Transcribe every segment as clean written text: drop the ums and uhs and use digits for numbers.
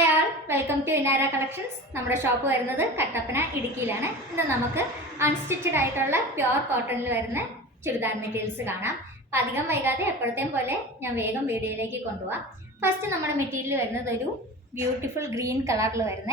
Hi all, welcome to Inara collections. നമ്മുടെ shop വരുന്നത് കട്ടപ്പന ഇടുക്കിയിലാണ്. ഇന്ന് നമുക്ക് അൺസ്റ്റിച്ചഡ് ആയിട്ടുള്ള പ്യുവർ കോട്ടണിൽ വരുന്ന ചുരിദാർ മെറ്റീരിയൽസ് കാണാം. അപ്പം അധികം വൈകാതെ എപ്പോഴത്തെയും പോലെ ഞാൻ വേഗം വീഡിയോയിലേക്ക് കൊണ്ടുപോകാം. ഫസ്റ്റ് നമ്മുടെ മെറ്റീരിയൽ വരുന്നത് ഒരു ബ്യൂട്ടിഫുൾ ഗ്രീൻ കളറിൽ വരുന്ന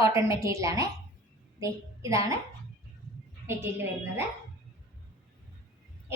കോട്ടൺ മെറ്റീരിയലാണ്. ഇതാണ് മെറ്റീരിയൽ വരുന്നത്.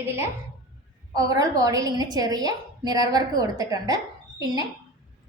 ഇതിൽ ഓവറോൾ ബോഡിയിൽ ഇങ്ങനെ ചെറിയ മിറർ വർക്ക് കൊടുത്തിട്ടുണ്ട്. പിന്നെ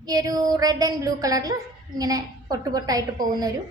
ഈ ഒരു റെഡ് ആൻഡ് ബ്ലൂ കളറിൽ ഇങ്ങനെ പൊട്ടുപൊട്ടായിട്ട് പോകുന്നൊരു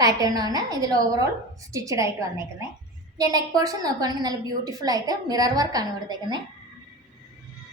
പാറ്റേണാണ് ഇതിൽ ഓവറോൾ സ്റ്റിച്ചഡ് ആയിട്ട് വന്നേക്കുന്നത്. ഞാൻ നെക്ക് പോർഷൻ നോക്കുകയാണെങ്കിൽ നല്ല ബ്യൂട്ടിഫുൾ ആയിട്ട് മിറർ വർക്കാണ് കൊടുത്തേക്കുന്നത്.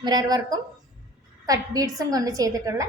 മിറർ വർക്കും കട്ട് ബീഡ്സും കൊണ്ട് ചെയ്തിട്ടുള്ള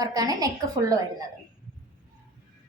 വർക്കാണ് നെക്ക് ഫുള്ള് വരുന്നത്.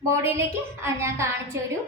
ബോഡിയിലേക്ക് ഞാൻ കാണിച്ചൊരു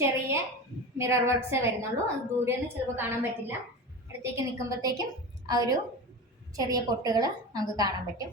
ചെറിയ മിറർ വർക്ക്സേ വരുന്നുള്ളൂ. അത് ദൂരെ നിന്ന് ചിലപ്പോൾ കാണാൻ പറ്റില്ല. അടുത്തേക്ക് നിൽക്കുമ്പോഴത്തേക്കും ആ ഒരു ചെറിയ പൊട്ടുകൾ നമുക്ക് കാണാൻ പറ്റും.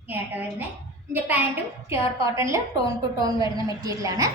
ഇങ്ങനെയായിട്ട് വരുന്നത്. ഇതിൻ്റെ പാൻറ്റും പ്യുവർ കോട്ടണിൽ ടോൺ ടു ടോൺ വരുന്ന മെറ്റീരിയലാണ്.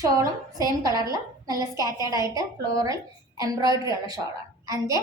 ഷോളും സെയിം കളറിൽ നല്ല സ്കാറ്റേഡ് ആയിട്ട് ഫ്ലോറൽ എംബ്രോയിഡറി ഉള്ള ഷോളാണ്. അതിൻ്റെ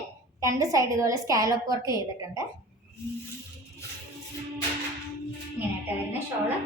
രണ്ട് സൈഡ് ഇതുപോലെ സ്കാലപ്പ് വർക്ക് ചെയ്തിട്ടുണ്ട്. ഇങ്ങനെയായിട്ട് വരുന്ന ഷോള്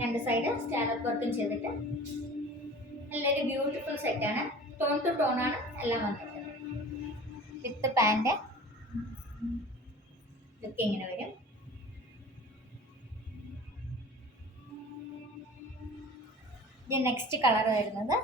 രണ്ട് സൈഡ് സ്കാലപ്പ് വർക്കും ചെയ്തിട്ട് നല്ലൊരു ബ്യൂട്ടിഫുൾ സെറ്റാണ്. ടോൺ ടു ടോൺ ആണ് എല്ലാം വന്നിട്ടുള്ളത്. വിത്ത് പാൻറ്റ് ലുക്ക് ഇങ്ങനെ വരും. ഇത് നെക്സ്റ്റ് കളർ വരുന്നത്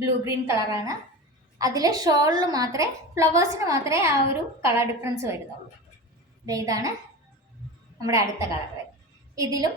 ബ്ലൂ ഗ്രീൻ കളറാണ്. അതിൽ ഷോളിൽ മാത്രമേ ഫ്ലവേഴ്സിന് മാത്രമേ ആ ഒരു കളർ ഡിഫറൻസ് വരുന്നുള്ളൂ. ഇതാണ് നമ്മുടെ അടുത്ത കളർ വരും. ഇതിലും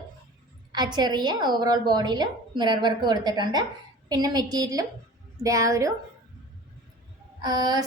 ആ ചെറിയ ഓവറോൾ ബോഡിയിൽ മിറർ വർക്ക് കൊടുത്തിട്ടുണ്ട്. പിന്നെ മെറ്റീരിയലും ഇത് ആ ഒരു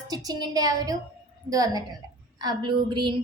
സ്റ്റിച്ചിങ്ങിൻ്റെ ആ ഒരു ഇത് വന്നിട്ടുണ്ട്. ആ ബ്ലൂ ഗ്രീൻ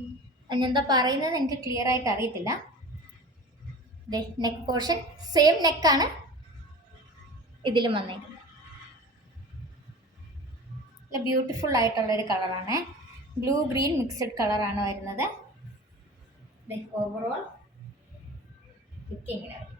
എന്താ പറയുന്നത് എനിക്ക് ക്ലിയർ ആയിട്ട് അറിയത്തില്ല. നെക്ക് പോർഷൻ സെയിം നെക്കാണ് ഇതിലും വന്നേക്കുന്നത്. നല്ല ബ്യൂട്ടിഫുൾ ആയിട്ടുള്ളൊരു കളറാണ്. ബ്ലൂ ഗ്രീൻ മിക്സഡ് കളറാണ് വരുന്നത്. ഓവറോൾ ലുക്ക് ഇങ്ങനെ വരും.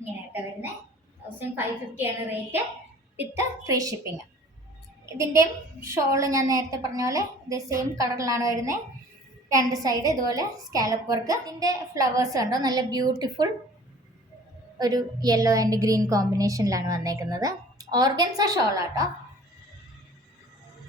ഇങ്ങനെയായിട്ട് വരുന്നത് 1550 ആണ് റേറ്റ് വിത്ത് ഫ്രീ ഷിപ്പിംഗ്. ഇതിൻ്റെ ഷോള് ഞാൻ നേരത്തെ പറഞ്ഞ പോലെ ഇത് സെയിം കളറിലാണ് വരുന്നത്. രണ്ട് സൈഡ് ഇതുപോലെ സ്കാലപ്പ് വർക്ക്. ഇതിൻ്റെ ഫ്ലവേഴ്സ് കണ്ടോ, നല്ല ബ്യൂട്ടിഫുൾ ഒരു യെല്ലോ ആൻഡ് ഗ്രീൻ കോമ്പിനേഷനിലാണ് വന്നേക്കുന്നത്. ഓർഗൻസ ഷോളാട്ടോ.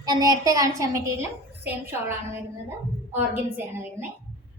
ഞാൻ നേരത്തെ കാണിച്ച മെറ്റീരിയലും സെയിം ഷോളാണ് വരുന്നത്. ഓർഗൻസയാണ് വരുന്നത്.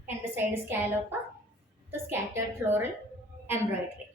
രണ്ട് side scallop scattered floral embroidery.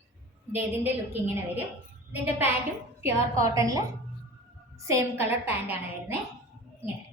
ഇതിൻ്റെ ലുക്ക് ഇങ്ങനെ വരും. ഇതിൻ്റെ പാൻറ്റും പ്യുവർ കോട്ടണിൽ സെയിം കളർ പാൻറ്റാണ് വരുന്നത്. ഇങ്ങനെ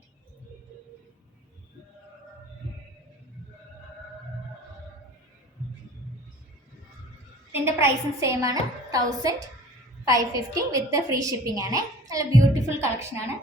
ഇതിൻ്റെ പ്രൈസും സെയിം ആണ്. 1550 വിത്ത് ഫ്രീ ഷിപ്പിംഗ് ആണ്. നല്ല ബ്യൂട്ടിഫുൾ കളക്ഷനാണ്.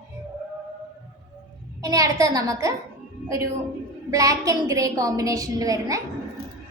ഇനി അടുത്തത് നമുക്ക് ഒരു ബ്ലാക്ക് ആൻഡ് ഗ്രേ കോമ്പിനേഷനിൽ വരുന്ന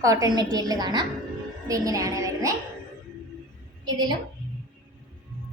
കോട്ടൺ മെറ്റീരിയൽ കാണാം. ഇതിങ്ങനെയാണ് വരുന്നത്. ഇതിലും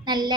നല്ല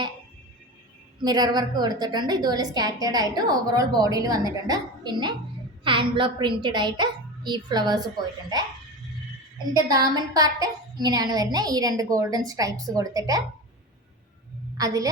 മിറർ വർക്ക് കൊടുത്തിട്ടുണ്ട്. ഇതുപോലെ സ്കാറ്റേർഡ് ആയിട്ട് ഓവറോൾ ബോഡിയിൽ വന്നിട്ടുണ്ട്. പിന്നെ ഹാൻഡ് ബ്ലോക്ക് പ്രിൻറ്റഡ് ആയിട്ട് ഈ ഫ്ലവേഴ്സ് പോയിട്ടുണ്ട്. ഇതിൻ്റെ ദാമൻ പാർട്ട് ഇങ്ങനെയാണ് വരുന്നത്. ഈ രണ്ട് ഗോൾഡൻ സ്ട്രൈപ്സ് കൊടുത്തിട്ട് അതിൽ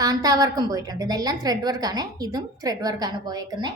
കാന്താ വർക്കും പോയിട്ടുണ്ട്. ഇതെല്ലാം ത്രെഡ് വർക്കാണ്. ഇതും ത്രെഡ് വർക്കാണ് പോയേക്കുന്നത്.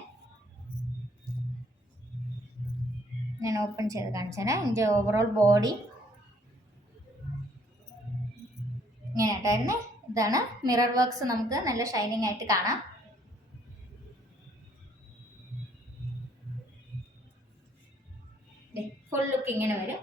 ഞാൻ ഓപ്പൺ ചെയ്ത് കാണിച്ചാൽ ഇതിൻ്റെ ഓവറോൾ ബോഡി ഇങ്ങനെയായിട്ടായിരുന്നേ. ഇതാണ് മിറർ വർക്ക്സ്. നമുക്ക് നല്ല ഷൈനിങ് ആയിട്ട് കാണാം. ഫുൾ ലുക്ക് ഇങ്ങനെ വരും.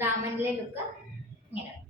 ദാമനിലെ ലുക്ക് ഇങ്ങനെ വരും.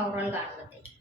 ഓവറോൾ കാണുമ്പോഴത്തേക്ക്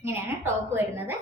ഇങ്ങനെയാണ് ടോപ്പ് വരുന്നത്.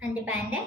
അതിൻ്റെ പാൻറ്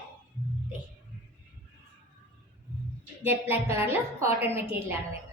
ജെറ്റ് ബ്ലാക്ക് കളറിൽ കോട്ടൺ മെറ്റീരിയലാണ് വരുന്നത്.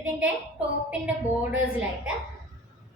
ഇതിൻ്റെ ടോപ്പിൻ്റെ ബോർഡേഴ്സിലായിട്ട്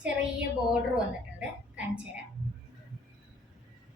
ചെറിയ ബോർഡർ വന്നിട്ടുണ്ട്. കാണിച്ചു തരാം.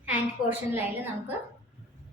ഹാൻഡ് പോർഷനിലായാലും നമുക്ക്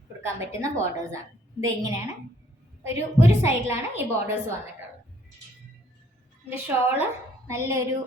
കൊടുക്കാൻ പറ്റുന്ന ബോർഡേഴ്സാണ്. ഇത് ഇങ്ങനെയാണ് ഒരു സൈഡിലാണ് ഈ ബോർഡേഴ്സ് വന്നിട്ടുള്ളത്. ഇതിൻ്റെ ഷോള് നല്ലൊരു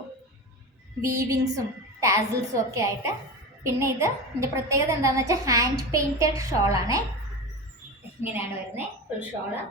വീവിങ്സും ടാസിൽസും ഒക്കെ ആയിട്ട്. പിന്നെ ഇതിൻ്റെ പ്രത്യേകത എന്താണെന്ന് വെച്ചാൽ ഹാൻഡ് പെയിൻറ്റഡ് ഷോളാണ്. ഇങ്ങനെയാണ് വരുന്നത്. ഫുൾ ഷോള്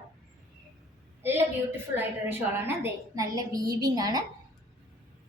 നല്ല ബ്യൂട്ടിഫുൾ ആയിട്ടൊരു ഷോളാണ്. നല്ല വീവിങ് ആണ്.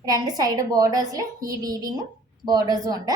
രണ്ട് സൈഡ് ബോർഡേഴ്സിൽ ഈ വീവിങ്ങും ബോർഡേഴ്സും ഉണ്ട്.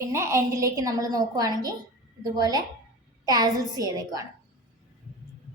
പിന്നെ എൻഡിലേക്ക് നമ്മൾ നോക്കുവാണെങ്കിൽ ഇതുപോലെ ടാസിൽസ് ചെയ്തേക്കുവാണ്.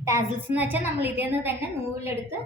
ടാസിൽസ് എന്ന് വെച്ചാൽ നമ്മൾ ഇതിൽ നിന്ന് തന്നെ നൂലെടുത്ത്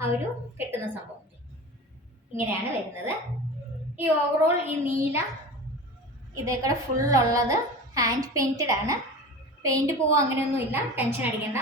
ആ ഒരു കെട്ടുന്ന സംഭവം ഇങ്ങനെയാണ് വരുന്നത്. ഈ ഓവറോൾ ഈ നീല ഇതേക്കൂടെ ഫുള്ളുള്ളത് ഹാൻഡ് പെയിൻറ്റഡ് ആണ്. പെയിൻറ്റ് പോവോ അങ്ങനെയൊന്നുമില്ല, ടെൻഷൻ അടിക്കണ്ട.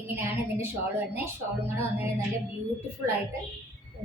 ഇങ്ങനെയാണ് ഇതിൻ്റെ ഷോൾ വരുന്നത്. ഷോളും കൂടെ വന്നു കഴിഞ്ഞാൽ നല്ല ബ്യൂട്ടിഫുൾ ആയിട്ട്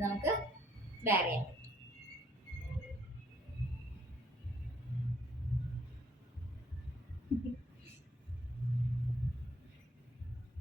നമുക്ക് വെയർ ചെയ്യാം.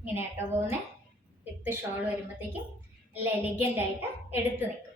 ഇങ്ങനെ കേട്ടോ പോകുന്നത്. വിത്ത് ഷോൾ വരുമ്പോഴത്തേക്കും നല്ല എലിഗൻ്റ് ആയിട്ട് എടുത്ത് നിൽക്കും.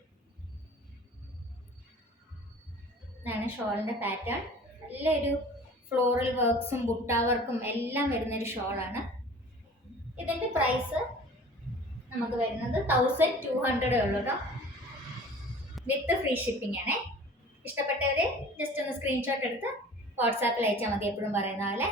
ഇതാണ് ഷോളിൻ്റെ പാറ്റേൺ. നല്ലൊരു ഫ്ലോറൽ വർക്ക്സും ബുട്ട വർക്കും എല്ലാം വരുന്നൊരു ഷോളാണ്. ഇതിൻ്റെ പ്രൈസ് നമുക്ക് വരുന്നത് 1200 ഉള്ളൂ കേട്ടോ, വിത്ത് ഫ്രീ ഷിപ്പിംഗ് ആണേ. ഇഷ്ടപ്പെട്ടവർ ജസ്റ്റ് ഒന്ന് സ്ക്രീൻഷോട്ട് എടുത്ത് വാട്സാപ്പിൽ അയച്ചാൽ മതി, എപ്പോഴും പറയുന്ന പോലെ.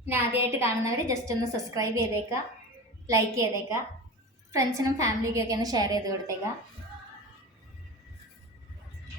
പിന്നെ ആദ്യമായിട്ട് കാണുന്നവർ ജസ്റ്റ് ഒന്ന് സബ്സ്ക്രൈബ് ചെയ്തേക്കുക, ലൈക്ക് ചെയ്തേക്കുക, ഫ്രണ്ട്സിനും ഫാമിലിക്കൊക്കെ ഒന്ന് ഷെയർ ചെയ്ത് കൊടുത്തേക്കുക.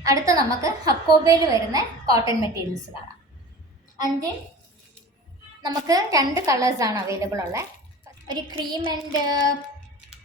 അടുത്ത നമുക്ക് ഹക്കോബയിൽ വരുന്ന കോട്ടൺ മെറ്റീരിയൽസ് കാണാം. നമുക്ക് 2 കളേഴ്സാണ് അവൈലബിൾ ഉള്ളത്. ഒരു ക്രീം ആൻഡ്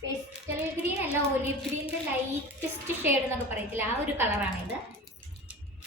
പേസ്റ്റൽ ഗ്രീൻ അല്ല, ഒലിവ് ഗ്രീൻ്റെ ലൈറ്റസ്റ്റ് ഷെയ്ഡ് എന്നൊക്കെ പറയത്തില്ല, ആ ഒരു കളറാണിത്.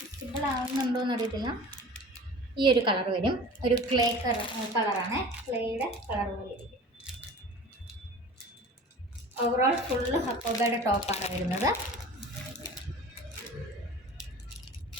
വിസിബിൾ ആവുന്നുണ്ടോ എന്ന് അറിയത്തില്ല. ഈ ഒരു കളർ വരും. ഒരു ക്ലേ കളറാണ്, ക്ലേയുടെ കളർ പോലെ ഇരിക്കും. ഓവറോൾ ഫുള്ള് ഹക്കോബയുടെ ടോപ്പാണ് വരുന്നത്.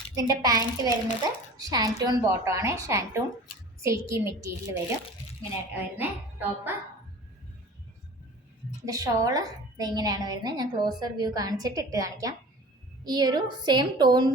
ഇതിൻ്റെ പാൻറ്റ് വരുന്നത് ഷാൻറ്റൂൺ ബോട്ടമാണ്. ഷാൻറ്റൂൺ സിൽക്കി മെറ്റീരിയൽ വരും. ഇങ്ങനെ വരുന്നത് ടോപ്പ്. ഇതിൻ്റെ ഷോള് ഇതിങ്ങനെയാണ് വരുന്നത്. ഞാൻ ക്ലോസർ വ്യൂ കാണിച്ചിട്ട് ഇട്ട് കാണിക്കാം. ഈ ഒരു സെയിം ടോൺ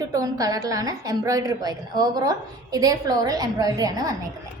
ടു ടോൺ കളറിലാണ് എംബ്രോയിഡറി പോയിരിക്കുന്നത്. ഓവറോൾ ഇതേ ഫ്ലോറൽ എംബ്രോയിഡറി ആണ് വന്നേക്കുന്നത്.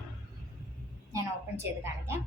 ഞാൻ ഓപ്പൺ ചെയ്ത് കാണിക്കാം.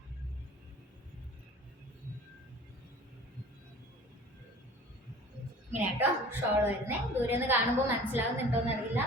ഇങ്ങനെ കേട്ടോ ഷോൾ വരുന്നത്. ദൂരെ നിന്ന് കാണുമ്പോൾ മനസ്സിലാവുന്നുണ്ടോയെന്ന് അറിയില്ല,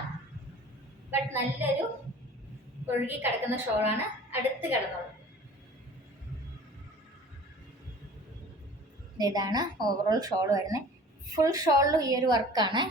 ബട്ട് നല്ലൊരു ഒഴുകി കിടക്കുന്ന ഷോളാണ്. അടുത്ത് കിടന്നോളൂ. ഇതാണ് ഓവറോൾ ഷോൾ വരുന്നത്. ഫുൾ ഷോളിലും ഈ ഒരു വർക്കാണ്.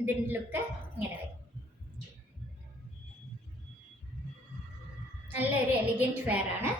ഇതിൻ്റെ ലുക്ക് ഇങ്ങനെ വരും. നല്ലൊരു എലിഗൻറ്റ് വെയർ ആണ്.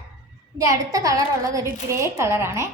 ഇതിൻ്റെ അടുത്ത കളർ ഉള്ളത് ഒരു ഗ്രേ കളറാണ്.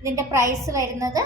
ഇതിൻ്റെ പ്രൈസ് വരുന്നത്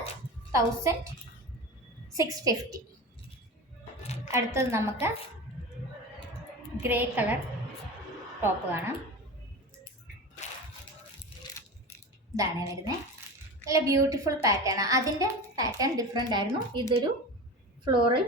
1650. അടുത്തത് നമുക്ക് ഗ്രേ കളർ ടോപ്പ് കാണാം. ഇതാണ് വരുന്നത്. നല്ല ബ്യൂട്ടിഫുൾ പാറ്റേൺ. അതിൻ്റെ പാറ്റേൺ ഡിഫറെൻ്റ് ആയിരുന്നു. ഇതൊരു ഫ്ലോറൽ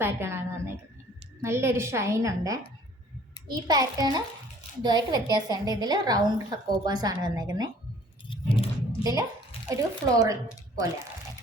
പാറ്റേൺ ആണ് വന്നേക്കുന്നത്. നല്ലൊരു ഷൈനുണ്ട്. ഈ പാറ്റേണ് ഇതുമായിട്ട് വ്യത്യാസമുണ്ട്. ഇതിൽ റൗണ്ട് ഹക്കോബാസ് ആണ് വന്നേക്കുന്നത്. ഇതിൽ ഒരു ഫ്ലോറൽ പോലെയാണ് വന്നേക്കുന്നത്.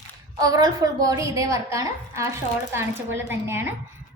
ഓവറോൾ ഫുൾ ബോഡി ഇതേ വർക്കാണ്. ആ ഷോൾ കാണിച്ച പോലെ തന്നെയാണ്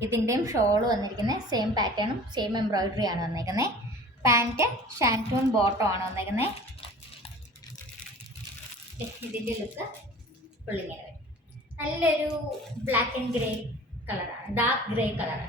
ഇതിൻ്റെയും ഷോൾ വന്നിരിക്കുന്നത്. സെയിം പാറ്റേണും സെയിം എംബ്രോയിഡറി ആണ് വന്നേക്കുന്നത്. പാൻറ്റ് ഷാൻറ്റൂൺ ബോട്ടം ആണ് വന്നേക്കുന്നത്. ഇതിൻ്റെ ലുക്ക് ഫുള്ളിങ്ങനെ വരും. നല്ലൊരു ബ്ലാക്ക് ആൻഡ് ഗ്രേ കളറാണ്, ഡാർക്ക് ഗ്രേ കളറാണ്.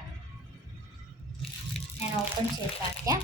ഞാൻ ഓപ്പൺ ചെയ്ത് കാണിക്കാം.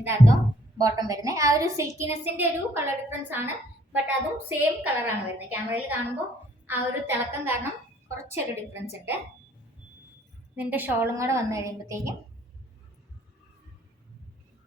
ഇതാട്ടോ ബോട്ടം വരുന്നത്. ആ ഒരു സിൽക്കിനെസ്സിൻ്റെ ഒരു കളർ ഡിഫറൻസ് ആണ്, ബട്ട് അതും സെയിം കളറാണ് വരുന്നത്. ക്യാമറയിൽ കാണുമ്പോൾ ആ ഒരു തിളക്കം കാരണം കുറച്ചൊരു ഡിഫറൻസ് ഉണ്ട്. ഇതിൻ്റെ ഷോളും കൂടെ വന്നു കഴിയുമ്പോഴത്തേക്കും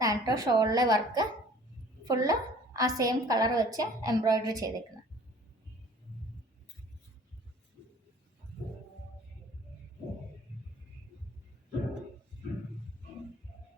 താട്ടോ ഷോളിലെ വർക്ക് ഫുള്ള് ആ സെയിം കളർ വെച്ച് എംബ്രോയിഡറി ചെയ്തേക്കുന്നത്.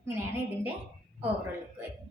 ഇങ്ങനെയാണ് ഇതിൻ്റെ ഓവറോൾ ലുക്ക് വരുന്നത്.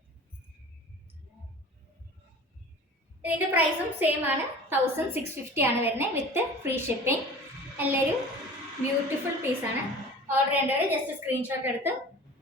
ഇതിൻ്റെ പ്രൈസും സെയിം ആണ്. 1650 ആണ് വരുന്നത് വിത്ത് ഫ്രീ ഷിപ്പിംഗ്. നല്ലൊരു ബ്യൂട്ടിഫുൾ പീസാണ്. ഓർഡർ ചെയ്യേണ്ടവർ ജസ്റ്റ് സ്ക്രീൻഷോട്ട് എടുത്ത്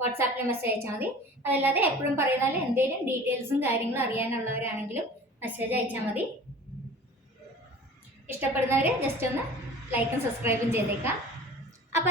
വാട്സാപ്പിൽ മെസ്സേജ് അയച്ചാൽ മതി. അതല്ലാതെ എപ്പോഴും പറയുന്നത് എന്തെങ്കിലും ഡീറ്റെയിൽസും കാര്യങ്ങളും അറിയാനുള്ളവരാണെങ്കിലും മെസ്സേജ് അയച്ചാൽ മതി. ഇഷ്ടപ്പെടുന്നവർ ജസ്റ്റ് ഒന്ന് ലൈക്കും സബ്സ്ക്രൈബും ചെയ്തേക്കാം. അപ്പോൾ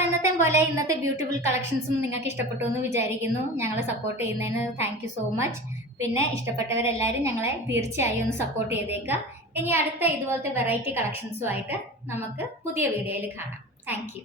ഇന്നത്തെ ബ്യൂട്ടിഫുൾ കളക്ഷൻസും നിങ്ങൾക്ക് ഇഷ്ടപ്പെട്ടു എന്ന് വിചാരിക്കുന്നു. ഞങ്ങളെ സപ്പോർട്ട് ചെയ്യുന്നതിന് താങ്ക് യു സോ മച്ച്. പിന്നെ ഇഷ്ടപ്പെട്ടവരെല്ലാവരും ഞങ്ങളെ തീർച്ചയായും ഒന്ന് സപ്പോർട്ട് ചെയ്തേക്കുക. ഇനി അടുത്ത ഇതുപോലത്തെ വെറൈറ്റി കളക്ഷൻസുമായിട്ട് നമുക്ക് പുതിയ വീഡിയോയിൽ കാണാം. Thank you.